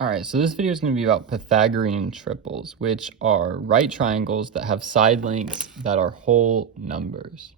All right, so this video is going to be about Pythagorean triples, which are right triangles that have side lengths that are whole numbers.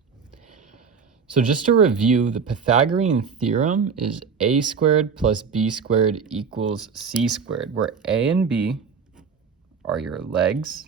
So just to review, the Pythagorean theorem is a squared plus b squared equals c squared, where a and b are your legs.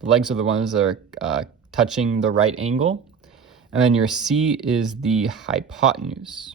The legs are the ones that are touching the right angle, and then your c is the hypotenuse,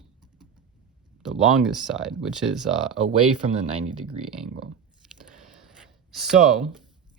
the longest side, which is away from the 90-degree angle. So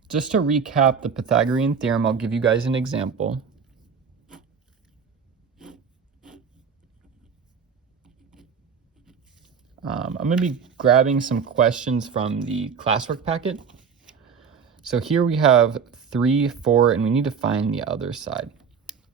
just to recap the Pythagorean theorem, I'll give you guys an example. I'm going to be grabbing some questions from the classwork packet. So here we have 3, 4, and we need to find the other side.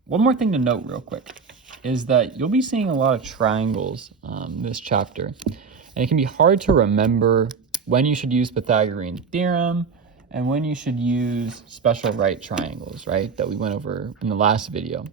One more thing to note real quick is that you'll be seeing a lot of triangles this chapter, and it can be hard to remember when you should use Pythagorean theorem and when you should use special right triangles, right, that we went over in the last video.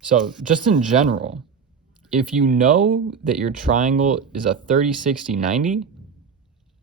So just in general, if you know that your triangle is a 30, 60, 90,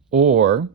or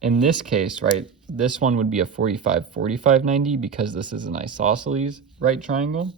in this case, right, this one would be a 45, 45, 90 because this is an isosceles right triangle.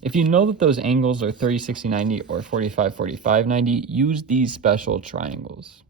If you know that those angles are 30, 60, 90 or 45, 45, 90, use these special triangles,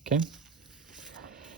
okay?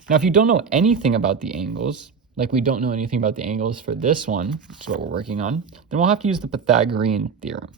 Now, if you don't know anything about the angles, like we don't know anything about the angles for this one, which is what we're working on, then we'll have to use the Pythagorean theorem.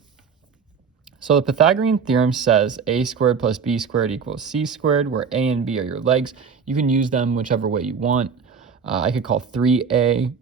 So the Pythagorean theorem says a squared plus b squared equals c squared, where a and b are your legs. You can use them whichever way you want. I could call 3a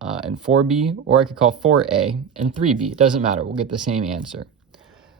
and 4b, or I could call 4a and 3b. It doesn't matter. We'll get the same answer.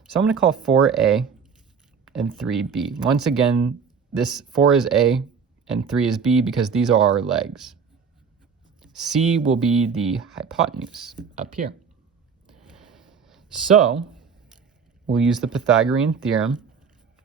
So I'm going to call 4a and 3b. Once again, this 4 is a and 3 is b because these are our legs. C will be the hypotenuse up here. So we'll use the Pythagorean theorem.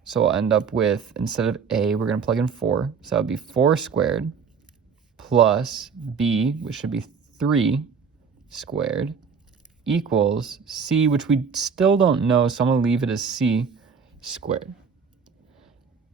So we'll end up with, instead of a, we're going to plug in 4. So that would be 4 squared plus b, which should be 3 squared, equals c, which we still don't know, so I'm going to leave it as c squared.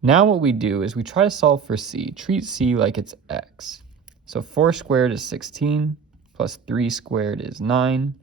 Now what we do is we try to solve for c. Treat c like it's x. So 4 squared is 16, plus 3 squared is 9,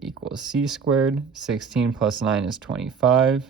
equals c squared. 16 plus 9 is 25,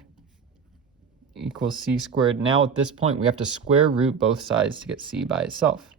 equals c squared. Now at this point, we have to square root both sides to get c by itself.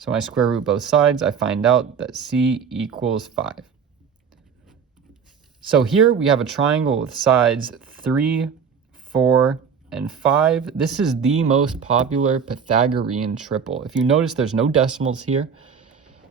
So when I square root both sides, I find out that c equals 5. So here we have a triangle with sides 3, 4, and 5. This is the most popular Pythagorean triple. If you notice, there's no decimals here.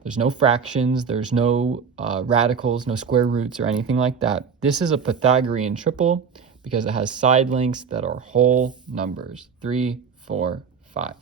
There's no fractions, there's no radicals, no square roots or anything like that. This is a Pythagorean triple because it has side lengths that are whole numbers, 3, 4, 5.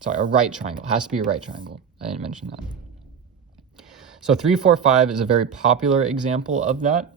Sorry, a right triangle. It has to be a right triangle. I didn't mention that. So 3, 4, 5 is a very popular example of that.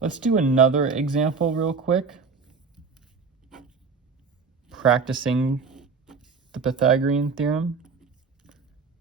Let's do another example real quick. Practicing the Pythagorean theorem.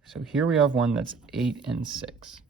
So here we have one that's 8 and 6.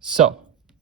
So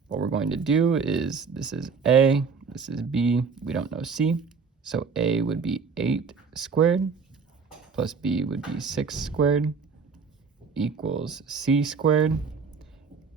what we're going to do is, this is a, this is b, we don't know c. So a would be 8 squared plus b would be 6 squared equals c squared.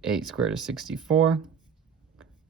8 squared is 64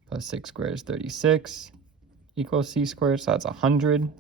plus 6 squared is 36 equals c squared. So that's 100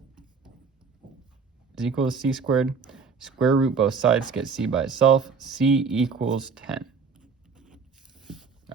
is equal to c squared. Square root both sides to get c by itself. C equals 10.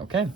Okay.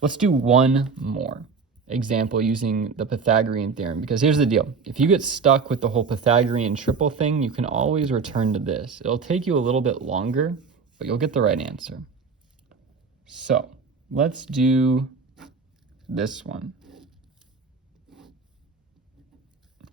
Let's do one more example using the Pythagorean theorem, because here's the deal. If you get stuck with the whole Pythagorean triple thing, you can always return to this. It'll take you a little bit longer, but you'll get the right answer. So let's do this one,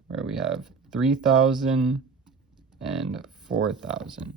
where we have 3,000 and 4,000.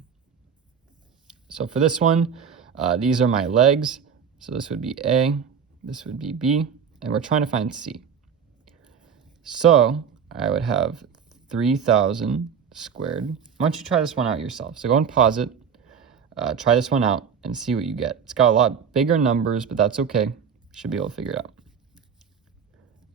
So for this one, these are my legs. So this would be A, this would be B, and we're trying to find C. So I would have 3,000 squared. Why don't you try this one out yourself? So go and pause it, try this one out, and see what you get. It's got a lot bigger numbers, but that's okay. Should be able to figure it out.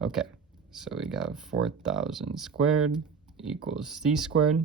Okay, So we got 4,000 squared equals c squared.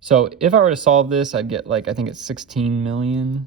So if I were to solve this, I'd get like, I think it's 16 million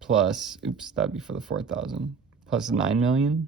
plus, oops, that'd be for the 4,000, plus 9 million.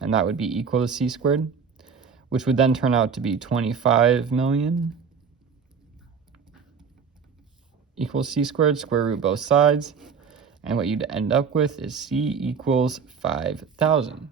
And that would be equal to c squared, which would then turn out to be 25 million equals c squared, square root both sides. And what you'd end up with is c equals 5,000.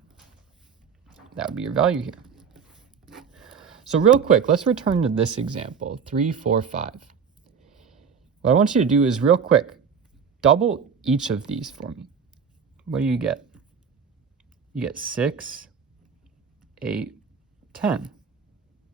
That would be your value here. So real quick, let's return to this example, 3, 4, 5. What I want you to do is real quick, double each of these for me. What do you get? You get 6, 8, 10,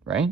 right?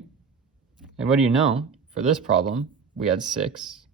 And what do you know? For this problem, we had 6,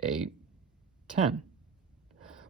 8, 10.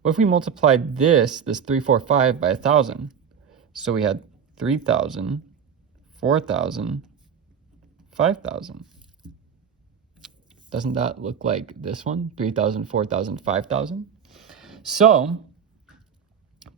What if we multiplied this 3, 4, 5 by 1,000? So we had 3,000, 4,000, 5,000. Doesn't that look like this one? 3,000, 4,000, 5,000. So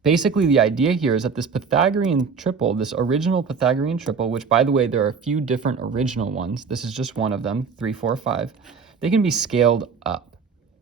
basically the idea here is that this Pythagorean triple, this original Pythagorean triple, which by the way, there are a few different original ones. This is just one of them, 3, 4, 5. They can be scaled up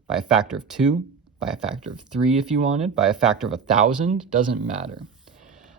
by a factor of 2, by a factor of 3 if you wanted, by a factor of 1,000, doesn't matter.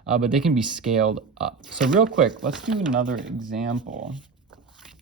But they can be scaled up. So real quick, let's do another example.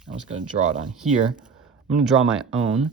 I'm just going to draw it on here. I'm going to draw my own.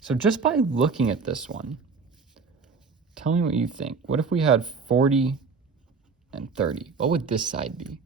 So just by looking at this one, tell me what you think. What if we had 40 and 30? What would this side be?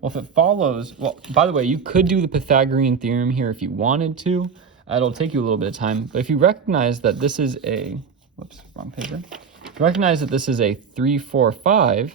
Well, if it follows, well, by the way, you could do the Pythagorean theorem here if you wanted to. It'll take you a little bit of time. But if you recognize that this is a, whoops, wrong paper. If you recognize that this is a 3, 4, 5,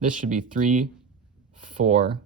this should be 3, 4,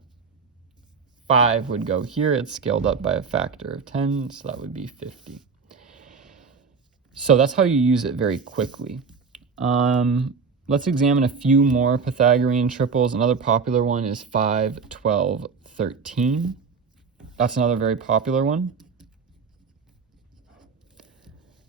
5 would go here. It's scaled up by a factor of 10, so that would be 50. So that's how you use it very quickly. Let's examine a few more Pythagorean triples. Another popular one is 5, 12, 13. That's another very popular one.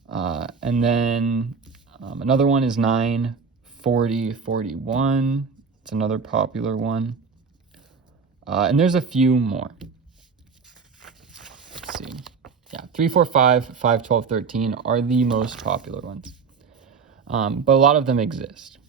And then another one is 9, 40, 41. It's another popular one. And there's a few more. Let's see. Yeah, 3, 4, 5, 5, 12, 13 are the most popular ones. But a lot of them exist.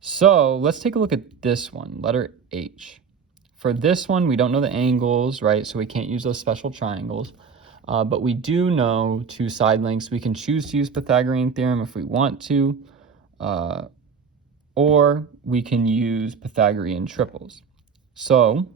So let's take a look at this one, letter H. For this one, we don't know the angles, right? So we can't use those special triangles. But we do know 2 side lengths. We can choose to use Pythagorean theorem if we want to. Or we can use Pythagorean triples. So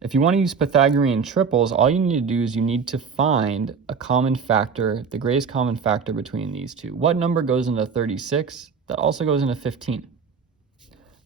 if you want to use Pythagorean triples, all you need to do is you need to find a common factor, the greatest common factor between these two. What number goes into 36? That also goes into 15.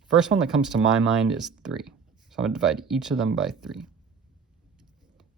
First one that comes to my mind is 3. So I'm going to divide each of them by 3.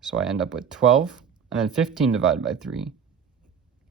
So I end up with 12, and then 15 divided by 3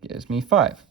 gives me 5.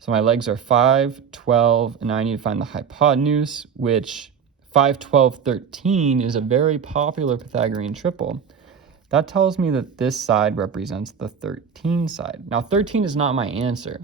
So my legs are 5, 12, and now I need to find the hypotenuse, which 5, 12, 13 is a very popular Pythagorean triple. That tells me that this side represents the 13 side. Now 13 is not my answer,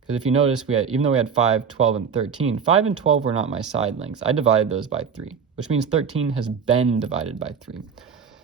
because if you notice, even though we had 5, 12, and 13, 5 and 12 were not my side lengths. I divided those by 3, which means 13 has been divided by 3.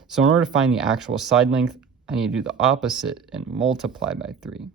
So in order to find the actual side length, I need to do the opposite and multiply by 3,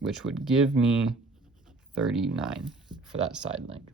which would give me 39 for that side length.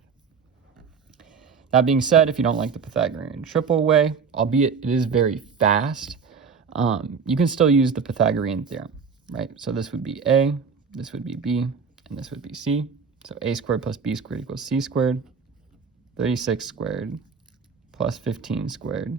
That being said, if you don't like the Pythagorean triple way, albeit it is very fast, you can still use the Pythagorean theorem, right? So this would be A, this would be B, and this would be C. So A squared plus B squared equals C squared. 36 squared plus 15 squared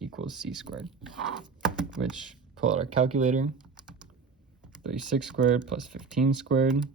equals C squared, which, pull out our calculator, 36 squared plus 15 squared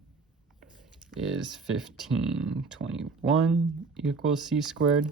is 1521 equals C squared.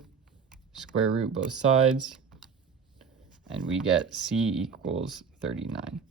Square root both sides, and we get C equals 39,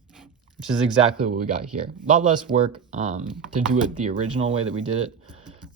which is exactly what we got here. A lot less work to do it the original way that we did it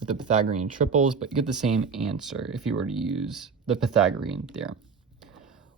with the Pythagorean triples, but you get the same answer if you were to use the Pythagorean theorem.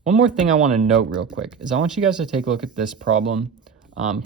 One more thing I want to note real quick is I want you guys to take a look at this problem.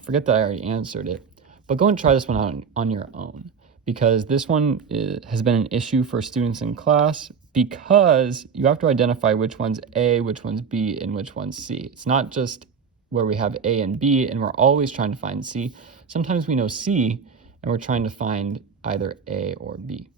Forget that I already answered it, But go and try this one out on your own, because this one has been an issue for students in class because you have to identify which one's A, which one's B, and which one's C. It's not just where we have A and B and we're always trying to find C. Sometimes we know C and we're trying to find either A or B.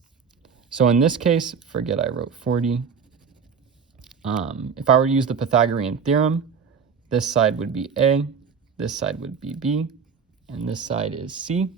So in this case, forget I wrote 40. If I were to use the Pythagorean theorem, this side would be A, this side would be B, and this side is C.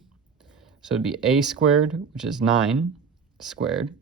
So it'd be A squared, which is 9 squared,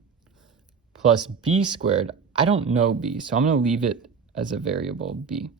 plus B squared. I don't know B, so I'm going to leave it as a variable B,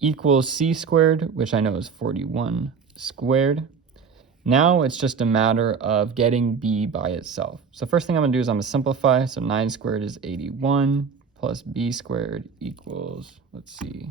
equals C squared, which I know is 41 squared. Now it's just a matter of getting B by itself. So first thing I'm going to do is I'm going to simplify. So 9 squared is 81 plus B squared equals, let's see,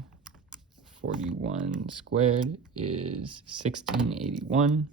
41 squared is 1681.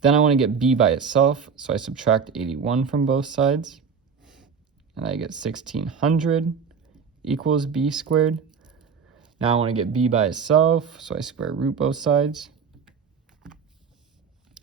Then I want to get B by itself, so I subtract 81 from both sides, and I get 1600 equals B squared. Now I want to get B by itself, so I square root both sides.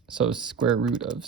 So square root of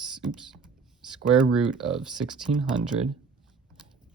1600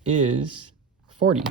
is 40.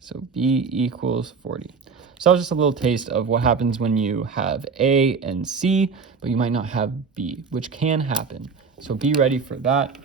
So B equals 40. So that was just a little taste of what happens when you have A and C, but you might not have B, which can happen. So be ready for that.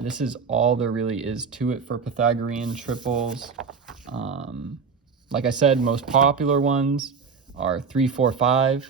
This is all there really is to it for Pythagorean triples. Like I said, most popular ones are 3, 4, 5,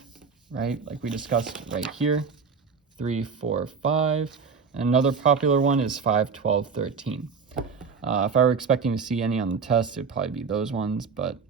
right? Like we discussed right here, 3, 4, 5. And another popular one is 5, 12, 13. If I were expecting to see any on the test, it'd probably be those ones, but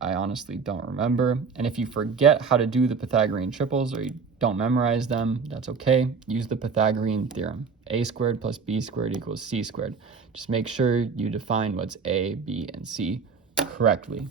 I honestly don't remember. And if you forget how to do the Pythagorean triples or you don't memorize them, that's okay. Use the Pythagorean theorem. A squared plus B squared equals C squared. Just make sure you define what's A, B, and C correctly.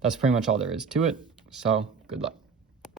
That's pretty much all there is to it, so good luck.